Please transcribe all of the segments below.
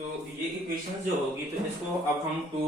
तो ये इक्वेशन जो होगी तो इसको अब हम टू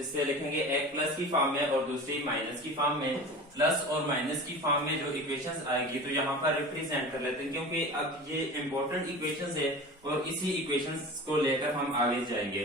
इससे लिखेंगे एक प्लस की फॉर्म में और दूसरी माइनस की फॉर्म में। प्लस और माइनस की फॉर्म में जो इक्वेशंस आएगी तो यहाँ पर रिप्रेजेंट कर लेते हैं, क्योंकि अब ये इंपॉर्टेंट इक्वेशंस है और इसी इक्वेशंस को लेकर हम आगे जाएंगे।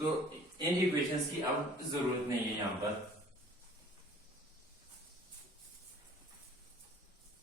तो इन इक्वेशंस की अब जरूरत नहीं है यहाँ पर।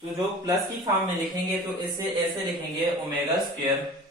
तो जो प्लस की फॉर्म में लिखेंगे तो इसे ऐसे लिखेंगे ओमेगा स्क्वायर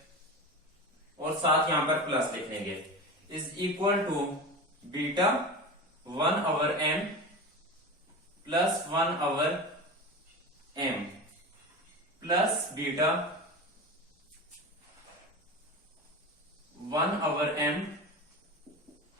और साथ यहां पर प्लस लिख लेंगे is equal to beta 1/m plus 1/m plus beta 1/m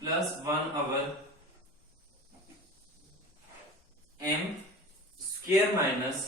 plus 1/m square minus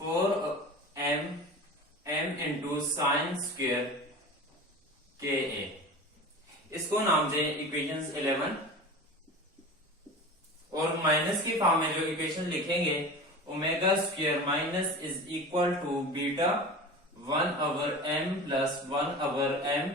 4m m into sine square k a. इसको नाम दें इक्वेशन 11। और माइनस की फॉर्म में जो इक्वेशन लिखेंगे omega square minus is equal to beta 1/m plus 1/m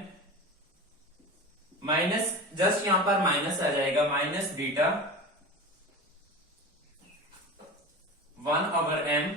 minus just यहां पर माइनस आ जाएगा, minus beta 1/m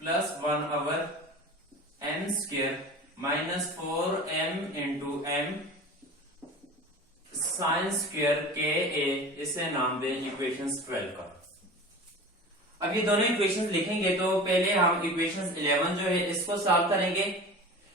plus 1/m square minus 4m into m sine square k a. इसे नाम दें इक्वेशन 12 का। अब ये दोनों इक्वेशंस लिखेंगे तो पहले हम इक्वेशन 11 जो है इसको सॉल्व करेंगे।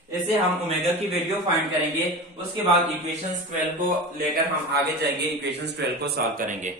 इसे हम ओमेगा की वैल्यू फाइंड करेंगे, उसके बाद इक्वेशन 12 को लेकर हम आगे जाएंगे, इक्वेशन 12 को सॉल्व करेंगे।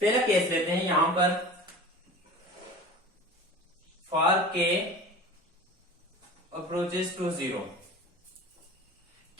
पहला केस लेते हैं यहां पर फॉर के अप्रोचेस टू 0।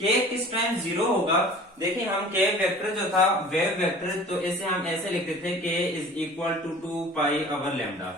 के किस टाइम 0 होगा? देखिए हम के वेक्टर जो था वेव वेक्टर, तो इसे हम ऐसे लिखते थे के इज इक्वल टू 2π/λ।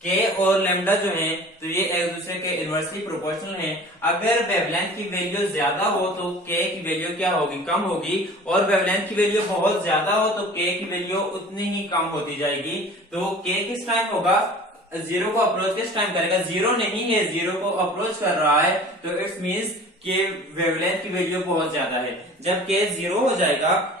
के और लैम्डा जो है तो ये एक दूसरे के इनवर्सली प्रोपोर्शनल हैं। अगर वेवलेंथ की वैल्यू ज्यादा हो तो के की वैल्यू क्या होगी? कम होगी। और वेवलेंथ की वैल्यू बहुत ज्यादा हो तो के की वैल्यू उतनी ही कम होती जाएगी। तो के किस टाइम होगा? 0 को अप्रोच किस टाइम करेगा? 0 नहीं है, 0 को अप्रोच कर रहा है, तो इट्स मीन्स के वेवलेंथ की वैल्यू बहुत ज्यादा है। जब के 0 हो जाएगा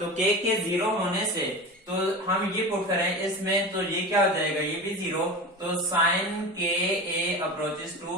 तो के 0 होने से तो हम ये पुट करें इसमें तो ये क्या हो जाएगा? ये भी 0, तो साइन के ए अप्रोचेस टू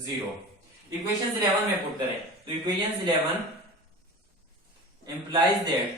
0। इक्वेशन 11 में पुट करें तो equation 11 implies that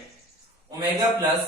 omega plus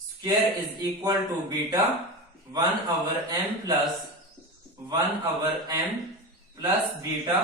square is equal to beta 1/m plus 1/m plus beta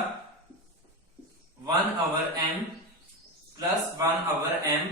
1/m plus 1/m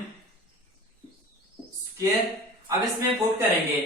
square. अब इसमें पुट करेंगे,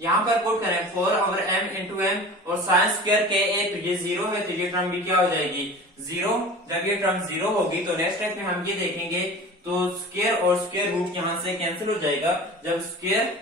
यहां पर पुट करें 4/m इंटू m और साइन स्क्वायर के ए, तो ये 0 है तो ये टर्म भी क्या हो जाएगी? 0। जब ये टर्म 0 होगी तो नेक्स्ट स्टेप में हम ये देखेंगे तो स्क्वायर और स्क्वायर रूट यहां से कैंसिल हो जाएगा। जब स्क्वायर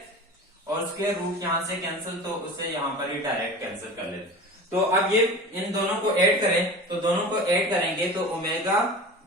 और स्क्वायर रूट यहां से कैंसिल तो उसे यहां पर ही डायरेक्ट कैंसिल कर लेते। तो अब ये इन दोनों को ऐड करें तो दोनों को ऐड करेंगे तो omega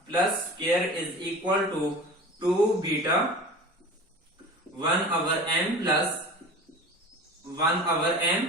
plus square is equal to 2 beta 1/m plus 1/m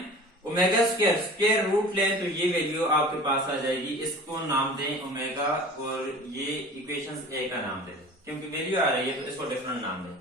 omega square square root लें तो ये वैल्यू आपके पास आ जाएगी। इसको नाम दें ओमेगा और ये इक्वेशन ए का नाम दें, क्योंकि वैल्यू आ रही है तो इसको डिफरेंट नाम दें।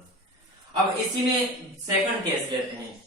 अब इसी में सेकंड केस लेते हैं,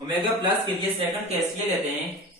ओमेगा प्लस के लिए सेकंड केस ये लेते हैं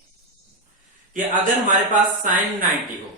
कि अगर हमारे पास साइन 90 हो,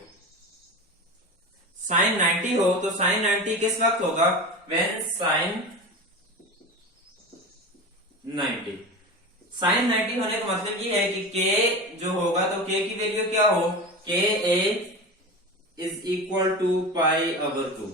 साइन 90 हो तो साइन 90 किस वक्त होगा? When sign 90। साइन 90 होने का मतलब ये है कि के जो होगा तो के की वैल्यू क्या हो? के ए इज इक्वल टू π/2।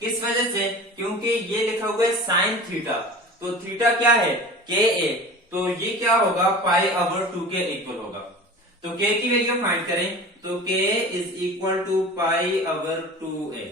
किस वजह से? क्योंकि ये लिखा हुआ है साइन थीटा, तो थीटा क्या है? के ए, तो ये क्या होगा? π/2 के इक्वल होगा। तो के की वैल्यू फाइंड करें तो के इज इक्वल टू π/2a।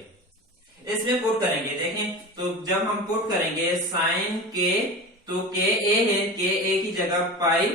इसमें पुट करेंगे, देखें तो जब हम पुट करेंगे साइन के तो के ए है, के ए की जगह पाई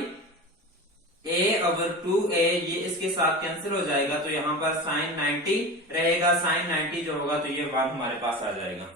ए ओवर 2a, ये इसके साथ कैंसिल हो जाएगा, तो यहाँ पर साइन 90 रहेगा। साइन 90 जो होगा तो ये 1 हमारे पास आ जाएगा।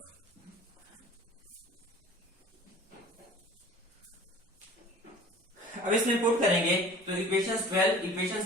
अब इसमें पुट करेंगे तो इक्वेशन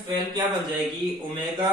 12 क्या बन जाएगी, omega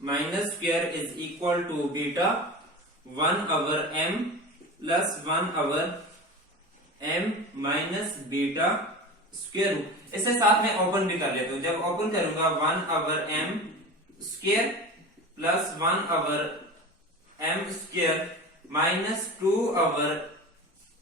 minus square is equal to beta 1 over m plus 1 over m minus beta square root. इसे साथ में ओपन भी कर लेते हो। जब ओपन करूंगा 1 over m square plus 1 over m square minus 2 over,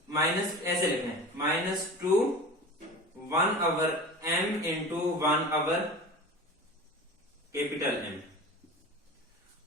minus ऐसे लिखना है, minus 2 1 over m into 1 over capital M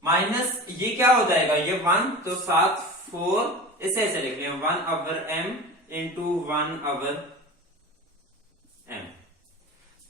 minus ये क्या हो जाएगा, ये 1 तो साथ 4, इसे ऐसे लिख लें 1 over m into 1 over m।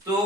तो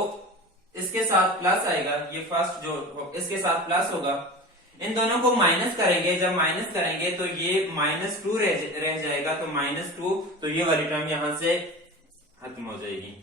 इसके साथ प्लस आएगा, ये फर्स्ट जो इसके साथ प्लस होगा, इन दोनों को माइनस करेंगे। जब माइनस करेंगे तो ये -2 रह जाएगा, तो -2, तो ये वाली टर्म यहां से खत्म हो जाएगी,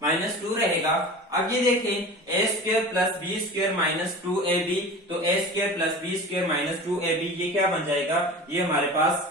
-2 रहेगा। अब ये देखें a square plus b square minus 2ab, तो a square plus b square minus 2ab ये क्या बन जाएगा, ये हमारे पास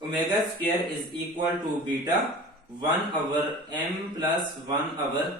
omega square is equal to beta 1 over m plus 1 over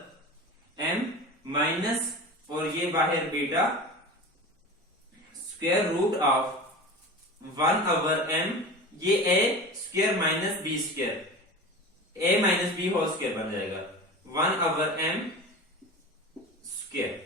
m minus, और ये बाहर beta square root of 1 over m, ये a square minus b square, a minus b whole square बन जाएगा 1 ओवर m स्क्वायर।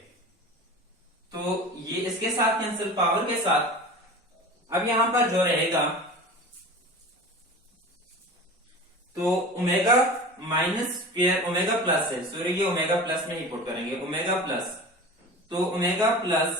तो ये इसके साथ कैंसिल, पावर के साथ। अब यहां पर जो रहेगा तो omega minus square, omega plus है, सॉरी ये ओमेगा प्लस में ही पुट करेंगे, ओमेगा प्लस, तो omega plus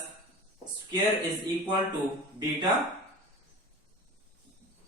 square is equal to beta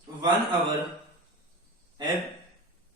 1 over m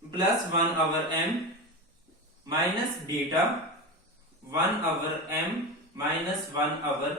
plus 1 over m minus beta 1 over m minus 1 over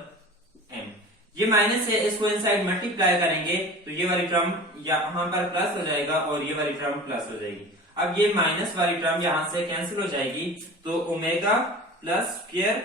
m। ये माइनस है, इसको inside multiply करेंगे तो ये वाली टर्म यहां पर प्लस हो जाएगा और ये वाली टर्म प्लस हो जाएगी। अब ये माइनस वाली टर्म यहां से कैंसिल हो जाएगी, तो omega plus square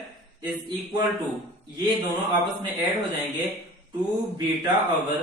is equal to, ये दोनों आपस में ऐड हो जाएंगे, 2 beta over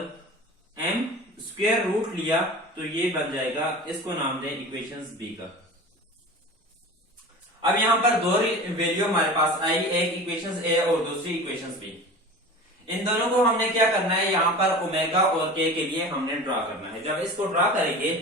m square root लिया तो ये बन जाएगा, इसको नाम दें इक्वेशंस बी का। अब यहां पर दो वैल्यू हमारे पास आई, एक इक्वेशंस ए और दूसरी इक्वेशंस बी। इन दोनों को हमने क्या करना है, यहां पर ओमेगा और के लिए हमने ड्रा करना है। जब इसको ड्रा करेंगे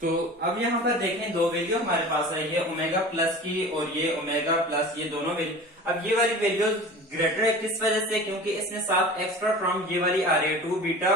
तो अब यहां पर देखें दो वैल्यू हमारे पास है, ये ओमेगा प्लस की और ये ओमेगा प्लस, ये दोनों वैल्यू। अब ये वाली वैल्यू ग्रेटर है, किस वजह से, क्योंकि इसमें साथ एक्स्ट्रा टर्म ये वाली आ रही है 2 बीटा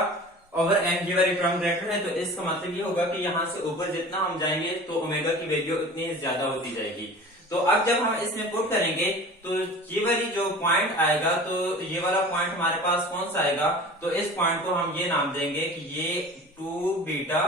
ओवर m, ये वाली टर्म ग्रेटर है, तो इसका मतलब ये होगा कि यहां से ऊपर जितना हम जाएंगे तो ओमेगा की वैल्यू इतनी ज्यादा होती जाएगी। तो अब जब हम इसमें पुट करेंगे तो ये वाली जो पॉइंट आएगा, तो ये वाला पॉइंट हमारे पास कौन सा आएगा, तो इस पॉइंट को हम ये नाम देंगे कि ये 2 beta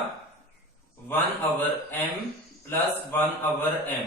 1 over m plus 1 over m,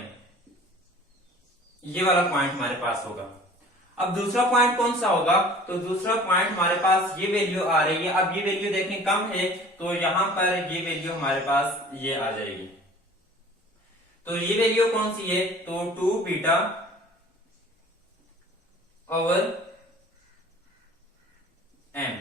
ये वाला पॉइंट हमारे पास होगा। अब दूसरा पॉइंट कौन सा होगा, तो दूसरा पॉइंट हमारे पास ये वैल्यू आ रही है। अब ये वैल्यू देखें कम है, तो यहां पर ये वैल्यू हमारे पास ये आ जाएगी। तो ये वैल्यू कौन सी है, तो 2 बीटा ओवर m,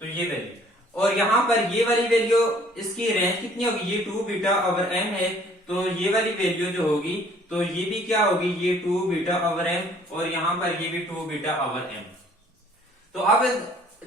तो ये वैल्यू, और यहां पर ये वाली वैल्यू, इसकी रेंज कितनी होगी, ये 2 बीटा ओवर m है, तो ये वाली वैल्यू जो होगी तो ये भी क्या होगी, ये 2 बीटा ओवर m, और यहां पर ये भी 2 बीटा ओवर m। तो अब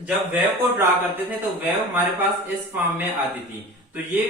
जब वेव को ड्रा करते थे तो वेव हमारे पास इस फॉर्म में आती थी, तो ये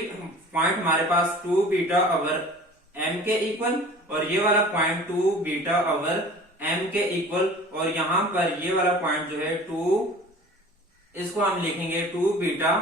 पॉइंट हमारे पास 2 बीटा ओवर m के इक्वल, और ये वाला पॉइंट 2 बीटा ओवर m के इक्वल, और यहां पर ये वाला पॉइंट जो है 2, इसको हम लिखेंगे 2 beta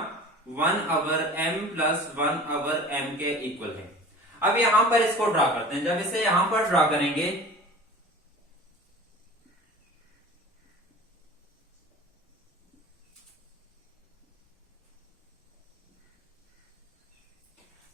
1 over m plus 1 over m के इक्वल है। अब यहां पर इसको ड्रा करते हैं। जब इसे यहां पर ड्रा करेंगे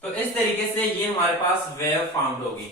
तो इस तरीके से ये हमारे पास वेव फॉर्म्ड होगी।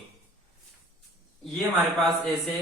ये हमारे पास ऐसे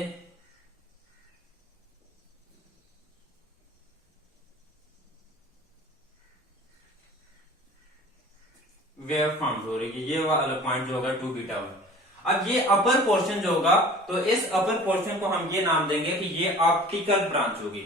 वेव फॉर्म हो रही है, ये वाला पॉइंट जो होगा 2 बीटा 1। अब ये अपर पोर्शन जो होगा, तो इस अपर पोर्शन को हम ये नाम देंगे कि ये ऑप्टिकल ब्रांच होगी।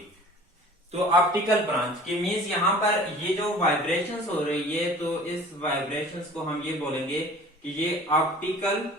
तो ऑप्टिकल ब्रांच की मीन्स यहाँ पर ये जो वाइब्रेशंस हो रही है, तो इस वाइब्रेशंस को हम ये बोलेंगे कि ये ऑप्टिकल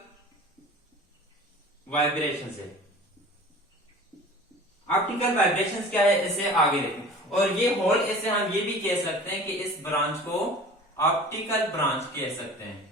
वाइब्रेशंस है। ऑप्टिकल वाइब्रेशंस क्या है, इसे आगे देखें। और ये होल, इसे हम ये भी कह सकते हैं कि इस ब्रांच को ऑप्टिकल ब्रांच कह सकते हैं।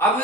अब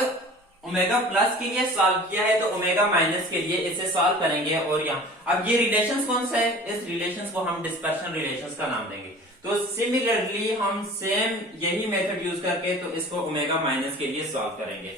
ओमेगा प्लस के लिए सॉल्व किया है, तो ओमेगा माइनस के लिए इसे सॉल्व करेंगे। और यहाँ अब ये रिलेशंस कौन सा है, इस रिलेशंस को हम डिस्पर्शन रिलेशंस का नाम देंगे। तो सिमिलरली हम सेम यही मेथड यूज करके तो इसको ओमेगा माइनस के लिए सॉल्व करेंगे।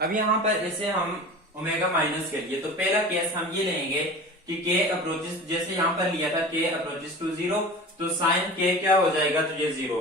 अब यहां पर इसे हम ओमेगा माइनस के लिए, तो पहला केस हम ये लेंगे कि के अप्रोचेस, जैसे यहां पर लिया था के अप्रोचेस टू 0, तो साइन के क्या हो जाएगा, तो ये 0।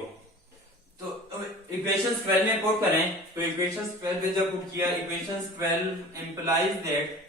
तो इक्वेशन 12 में पुट करें, तो इक्वेशन 12 में जब पुट किया, इक्वेशन 12 इंप्लाइज दैट,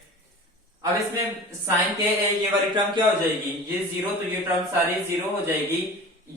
अब इसमें साइन के ये वाली टर्म क्या हो जाएगी, ये 0, तो ये टर्म सारी 0 हो जाएगी।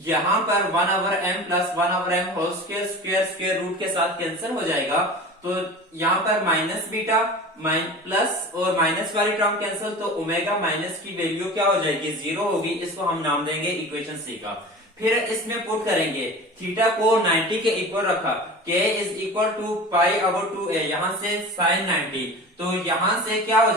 यहां पर 1/m plus 1/m whole square square square root के साथ कैंसिल हो जाएगा। तो यहाँ पर माइनस बीटा प्लस और माइनस वाली टर्म कैंसिल, तो ओमेगा माइनस की वैल्यू क्या हो जाएगी, 0 होगी। इसको हम नाम देंगे इक्वेशन सी का। फिर इसमें पुट करेंगे, थीटा को 90 के इक्वल रखा, k is equal to π/2a, यहाँ से साइन 90, तो यहाँ से क्या हो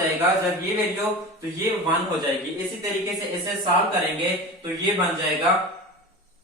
जाएगा, जब ये वैल्यू, तो ये 1 हो जाएगी। इसी तरीके से इसे सॉल्व करेंगे, तो ये बन जाएगा,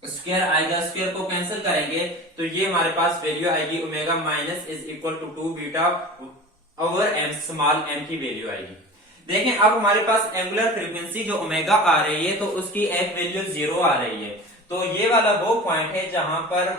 स्क्वायर आएगा, स्क्वायर को कैंसिल करेंगे, तो ये हमारे पास वैल्यू आएगी omega minus is equal to 2 beta over m, small m की वैल्यू आएगी। देखें अब हमारे पास एंगुलर फ्रीक्वेंसी जो ओमेगा आ रही है, तो उसकी एक वैल्यू 0 आ रही है। तो ये वाला वो पॉइंट है जहां पर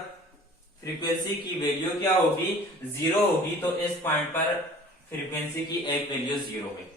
फ्रीक्वेंसी की वैल्यू क्या होगी, 0 होगी। तो इस पॉइंट पर फ्रीक्वेंसी की एक वैल्यू 0 है।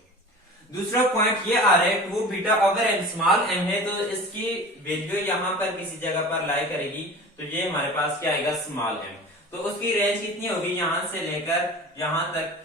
दूसरा पॉइंट ये आ रहा है 2 beta over m, small m है, तो इसकी वैल्यू यहां पर किसी जगह पर लाई करेगी, तो ये हमारे पास क्या आएगा, स्मॉल m। तो उसकी रेंज कितनी होगी, यहां से लेकर यहां तक,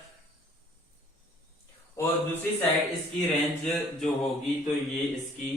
और दूसरी साइड इसकी रेंज जो होगी, तो ये इसकी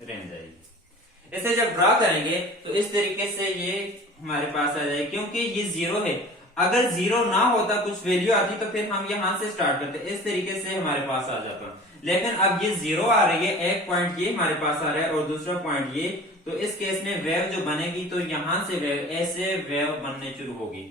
रेंज आएगी। इसे जब ड्रा करेंगे, तो इस तरीके से ये हमारे पास आ जाएगी, क्योंकि ये 0 है। अगर 0 ना होता, कुछ वैल्यू आती, तो फिर हम यहां से स्टार्ट करते, इस तरीके से हमारे पास आ जाता। लेकिन अब ये 0 आ रही है, एक पॉइंट ये हमारे पास आ रहा है और दूसरा पॉइंट ये, तो इस केस में वेव जो बनेगी, तो यहां से वेव, ऐसे वेव बनने शुरू होगी।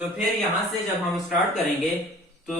तो फिर यहां से जब हम स्टार्ट करेंगे, तो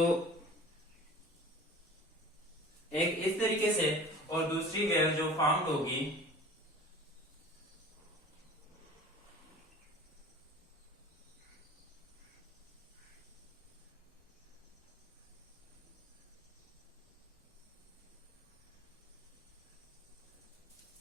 एक इस तरीके से, और दूसरी वेव जो फॉर्म होगी,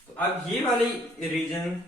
तो अब ये वाली रीजन,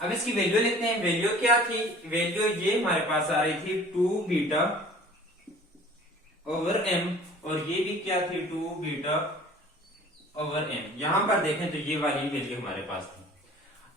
अब इसकी वैल्यू लिखते हैं। वैल्यू क्या थी, वैल्यू ये हमारे पास आ रही थी 2 बीटा ओवर m, और ये भी क्या थी, 2 बीटा ओवर m। यहां पर देखें तो ये वाली वैल्यू हमारे पास थी।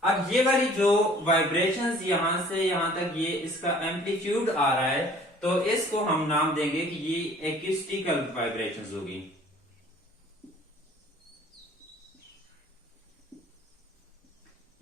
अब ये वाली जो वाइब्रेशंस यहां से यहां तक, ये इसका एम्पलीट्यूड आ रहा है, तो इसको हम नाम देंगे कि ये एक्यूस्टिकल वाइब्रेशंस होगी।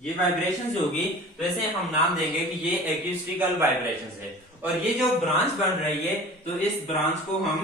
ये वाइब्रेशंस होगी, तो इसे हम नाम देंगे कि ये एक्यूस्टिकल वाइब्रेशंस है। और ये जो ब्रांच बन रही है, तो इस ब्रांच को हम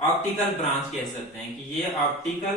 ऑप्टिकल ब्रांच कह सकते हैं, कि ये ऑप्टिकल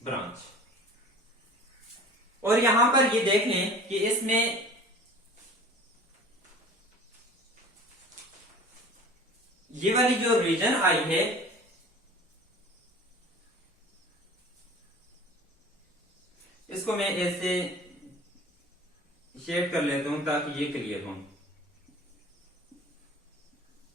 ब्रांच। और यहां पर ये देख लें कि इसमें ये वाली जो रीजन आई है, इसको मैं ऐसे शेड कर लेता हूं ताकि ये क्लियर हो।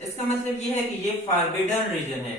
इसका इसका मतलब ये है कि ये फॉरबिडन रीजन है,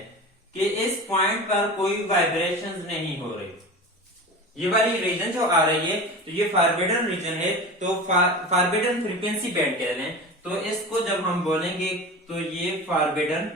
कि इस पॉइंट पर कोई वाइब्रेशंस नहीं हो रही। ये वाली रीजन जो आ रही है तो ये फॉरबिडन रीजन है, तो फॉरबिडन फ्रीक्वेंसी बैंड कह रहे हैं। तो इसको जब हम बोलेंगे तो ये forbidden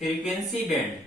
frequency band,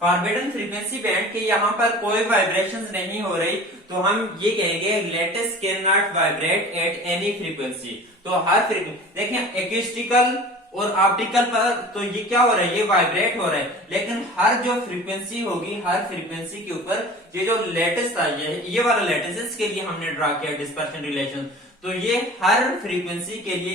forbidden frequency band के यहाँ पर कोई वाइब्रेशंस नहीं हो रही, तो हम ये कहेंगे latest can not vibrate at any frequency. तो हर फ्रीक्वेंसी देखें, एक्यूस्टिकल और ऑप्टिकल पर तो ये क्या हो रहा है, ये वाइब्रेट हो रहा है, लेकिन हर जो फ्रीक्वेंसी होगी, हर फ्रीक्वेंसी के ऊपर ये जो लेटेस्ट था, ये वाला लेटेस्ट, इसके लिए हमने ड्रा किया डिस्पर्शन रिलेशन। तो ये हर फ्रीक्वेंसी के लिए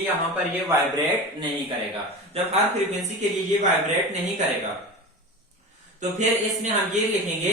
यहाँ पर ये वाइब्रेट नहीं करेगा। जब हर फ्रीक्वेंसी के लिए ये वाइब्रेट नहीं करेगा तो फिर इसमें हम ये लिखेंगे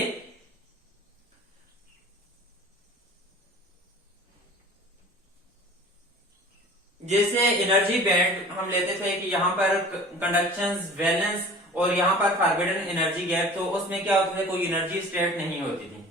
जैसे एनर्जी बैंड हम लेते थे कि यहाँ पर कंडक्शन, वैलेंस और यहाँ पर फॉरबिडन एनर्जी गैप, तो उसमें क्या होता था, कोई एनर्जी स्टेट नहीं होती थी।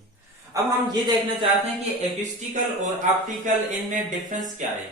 अब हम ये देखना चाहते हैं कि एक्यूस्टिकल और ऑप्टिकल इनमें डिफरेंस क्या है।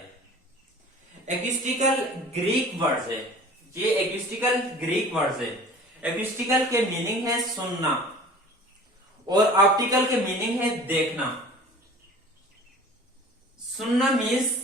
एक्यूस्टिकल ग्रीक वर्ड्स है, ये एक्यूस्टिकल ग्रीक वर्ड्स है। एक्यूस्टिकल के मीनिंग है सुनना और ऑप्टिकल के मीनिंग है देखना। सुनना मीन्स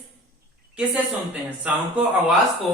किसे सुनते हैं, साउंड को, आवाज को,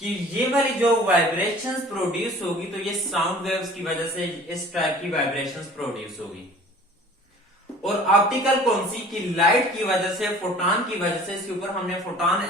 कि ये वाली जो वाइब्रेशंस प्रोड्यूस होगी तो ये साउंड वेव्स की वजह से इस टाइप की वाइब्रेशंस प्रोड्यूस होगी। और ऑप्टिकल कौन सी, की लाइट की वजह से, फोटॉन की वजह से, इसके ऊपर हमने फोटॉन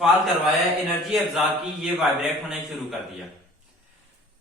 फॉल करवाया, एनर्जी एब्जॉर्ब की, ये वाइब्रेट होना शुरू कर दिया।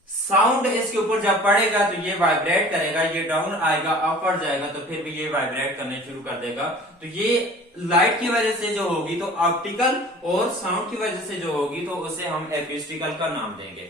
साउंड इसके ऊपर जब पड़ेगा तो ये वाइब्रेट करेगा, ये डाउन आएगा, अपवर्ड जाएगा तो फिर भी ये वाइब्रेट करने शुरू कर देगा। तो ये लाइट की वजह से जो होगी तो ऑप्टिकल, और साउंड की वजह से जो होगी तो उसे हम एक्यूस्टिकल का नाम देंगे।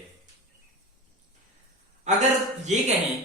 अगर ये कहें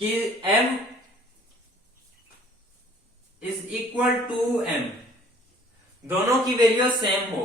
कि m is equal to m, दोनों की वैल्यू सेम हो,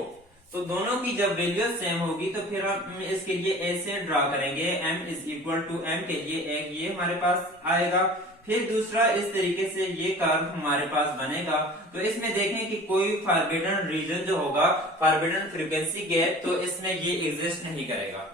तो दोनों की जब वैल्यू सेम होगी तो फिर हम इसके लिए ऐसे ड्रा करेंगे, m is equal to m के लिए एक ये हमारे पास आएगा, फिर दूसरा इस तरीके से ये कर्व हमारे पास बनेगा। तो इसमें देखें कि कोई फॉरबिडन रीजन जो होगा, फॉरबिडन फ्रीक्वेंसी गैप, तो इसमें ये एग्जिस्ट नहीं करेगा।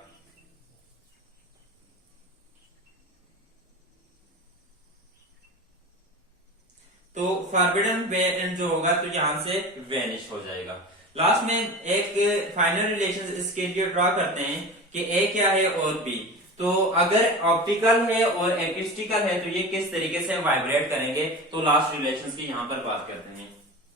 तो फॉरबिडन बैंड जो होगा तो यहां से वेनिश हो जाएगा। लास्ट में एक फाइनल रिलेशन इसके लिए ड्रा करते हैं कि ए क्या है और बी। तो अगर ऑप्टिकल है और एक्यूस्टिकल है तो ये किस तरीके से वाइब्रेट करेंगे, तो लास्ट रिलेशन की यहां पर बात करते हैं।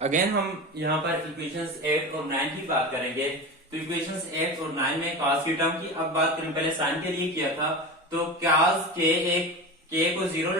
अगेन हम यहाँ पर इक्वेशंस 8 और 9 की बात करेंगे। तो इक्वेशंस 8 और 9 में cos की टर्म की अब बात करें, पहले साइन के लिए किया था। तो cos के को 0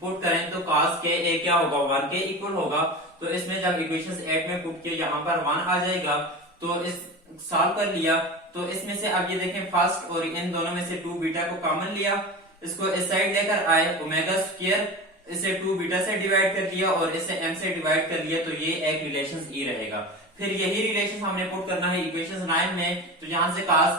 पुट करें तो cos के a क्या होगा, 1 के इक्वल होगा। तो इसमें जब इक्वेशंस 8 में पुट किया यहाँ पर 1 आ जाएगा, तो इस सॉल्व कर लिया। तो इसमें से अब ये देखें फर्स्ट और इन दोनों में से 2 बीटा को कॉमन लिया, इसको इस साइड लेकर आए, ओमेगा स्क्वायर इसे 2 बीटा से डिवाइड कर दिया और इसे m से डिवाइड कर दिया, तो ये एक रिलेशन e रहेगा। फिर यही रिलेशन हमने पुट करना है इक्वेशन 9 में। तो यहां से cos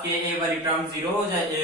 के a वाली टर्म 0 हो जाए,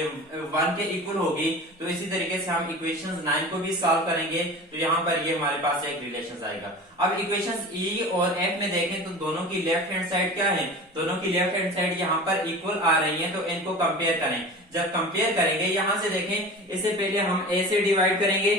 1 के इक्वल होगी। तो इसी तरीके से हम इक्वेशन 9 को भी सॉल्व करेंगे, तो यहाँ पर ये हमारे पास एक रिलेशन आएगा। अब इक्वेशन e और f में देखें तो दोनों की लेफ्ट हैंड साइड क्या है, दोनों की लेफ्ट हैंड साइड यहाँ पर इक्वल आ रही है। तो इनको कंपेयर करें, जब कंपेयर करेंगे यहाँ से देखें, इससे पहले हम a से डिवाइड करेंगे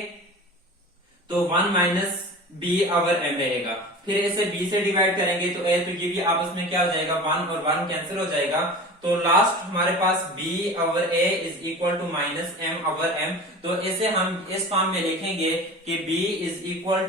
तो 1 माइनस बी ओवर m रहेगा। फिर इसे b से डिवाइड करेंगे तो a, तो ये भी आपस में क्या हो जाएगा, 1 और 1 कैंसिल हो जाएगा। तो लास्ट हमारे पास b over a is equal to minus m over m। तो इसे हम इस फॉर्म में लिखेंगे कि b is equal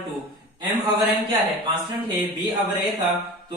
to m over m क्या है, कांस्टेंट है, b ओवर a था, तो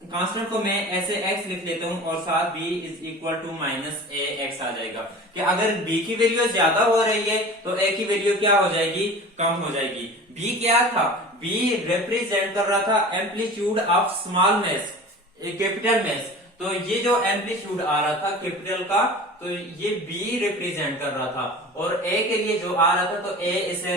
कांस्टेंट को मैं ऐसे x लिख लेता हूं और साथ b is equal to minus a x आ जाएगा। कि अगर b की वैल्यू ज्यादा हो रही है तो a की वैल्यू क्या हो जाएगी, कम हो जाएगी। b क्या था, b रिप्रेजेंट कर रहा था amplitude of small mass, capital mass. तो ये जो एम्पलीट्यूड आ रहा था कैपिटल का, तो ये b रिप्रेजेंट कर रहा था, और a के लिए जो आ रहा था तो a इसे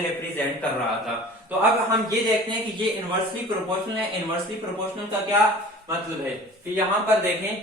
रिप्रेजेंट कर रहा था। तो अब हम ये देखते हैं कि ये इनवर्सली प्रोपोर्शनल है। इनवर्सली प्रोपोर्शनल का क्या मतलब है कि यहां पर देखें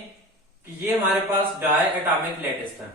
कि ये हमारे पास डाई एटॉमिक लैटिस था,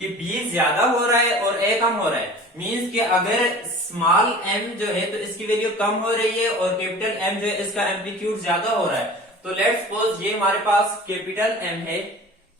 कि B ज्यादा हो रहा है और A कम हो रहा है। मींस कि अगर स्मॉल m जो है तो इसकी वैल्यू कम हो रही है और कैपिटल M जो है इसका एम्पलीट्यूड ज्यादा हो रहा है। तो लेट्स सपोज ये हमारे पास कैपिटल M है,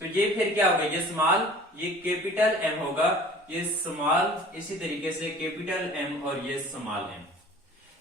तो ये फिर क्या होगा, ये स्मॉल, ये कैपिटल M होगा, ये स्मॉल, इसी तरीके से कैपिटल M और ये स्मॉल m।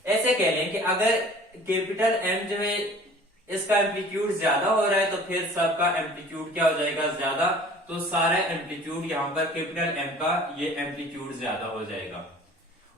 ऐसे कह लें कि अगर कैपिटल M जो है इसका एम्पलीट्यूड ज्यादा हो रहा है तो फिर सबका एम्पलीट्यूड क्या हो जाएगा, ज्यादा। तो सारा एम्पलीट्यूड यहाँ पर कैपिटल M का ये एम्पलीट्यूड ज्यादा हो जाएगा।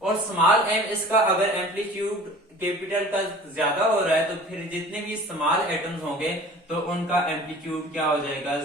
और स्मॉल m इसका अगर एम्पलीट्यूड कैपिटल का ज्यादा हो रहा है तो फिर जितने भी स्मॉल एटम्स होंगे तो उनका एम्पलीट्यूड क्या हो जाएगा,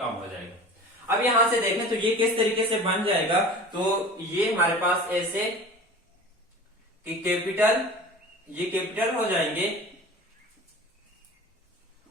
कम हो जाएगा। अब यहां से देखें तो ये किस तरीके से बन जाएगा, तो ये हमारे पास ऐसे कि कैपिटल, ये कैपिटल हो जाएंगे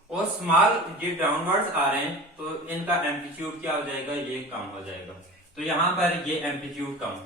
और स्मॉल ये डाउनवर्ड्स आ रहे हैं तो इनका एम्पलीट्यूड क्या हो जाएगा, ये कम हो जाएगा। तो यहां पर ये एम्पलीट्यूड कम।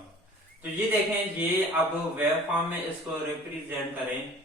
तो ये देखें, ये अब वेव फॉर्म में इसको रिप्रेजेंट करें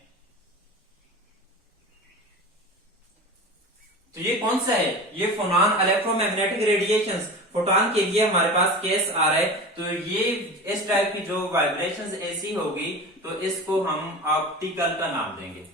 तो ये कौन सा है, ये फोटॉन इलेक्ट्रोमैग्नेटिक रेडिएशंस, फोटॉन के लिए हमारे पास केस आ रहा है। तो ये इस टाइप की जो वाइब्रेशंस ऐसी होगी तो इसको हम ऑप्टिकल का नाम देंगे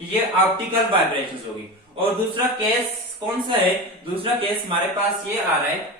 कि ये ऑप्टिकल वाइब्रेशंस होगी। और दूसरा केस कौन सा है, दूसरा केस हमारे पास ये आ रहा है,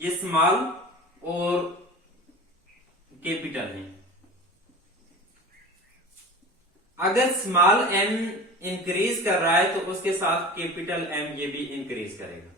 ये स्मॉल और कैपिटल है। अगर स्मॉल m इंक्रीज कर रहा है तो उसके साथ कैपिटल M ये भी इंक्रीज करेगा,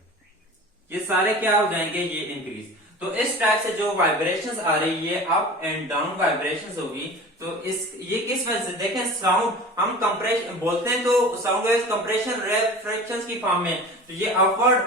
ये सारे क्या हो जाएंगे, ये इंक्रीज। तो इस टाइप से जो वाइब्रेशंस आ रही है अप एंड डाउन वाइब्रेशंस होगी। तो ये किस वजह से, देखें साउंड हम कंप्रेशन बोलते हैं तो साउंड वेव्स कंप्रेशन रिफ्रैक्शंस की फॉर्म में, तो ये अपवर्ड,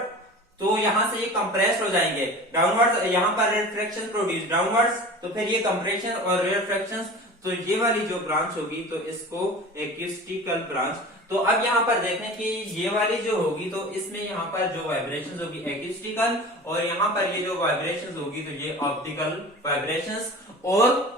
तो यहां से ये कंप्रेस हो जाएंगे, डाउनवर्ड्स यहां पर रिफ्रैक्शन प्रोड्यूस डाउनवर्ड्स, तो फिर ये कंप्रेशन और रिफ्रैक्शंस, तो ये वाली जो ब्रांच होगी तो इसको एक्यूस्टिकल ब्रांच। तो अब यहाँ पर देखें कि ये वाली जो होगी तो इसमें यहाँ पर जो वाइब्रेशंस होगी एक्यूस्टिकल और यहाँ पर ये जो वाइब्रेशंस होगी तो ये ऑप्टिकल वाइब्रेशंस। और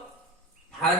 हर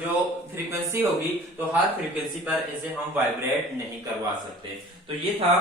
जो फ्रीक्वेंसी होगी तो हर फ्रीक्वेंसी पर इसे हम वाइब्रेट नहीं करवा सकते। तो ये था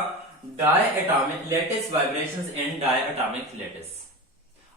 diatomic lattice vibrations and diatomic lattice.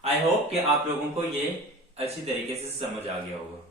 I hope कि आप लोगों को ये अच्छी तरीके से समझ आ गया होगा।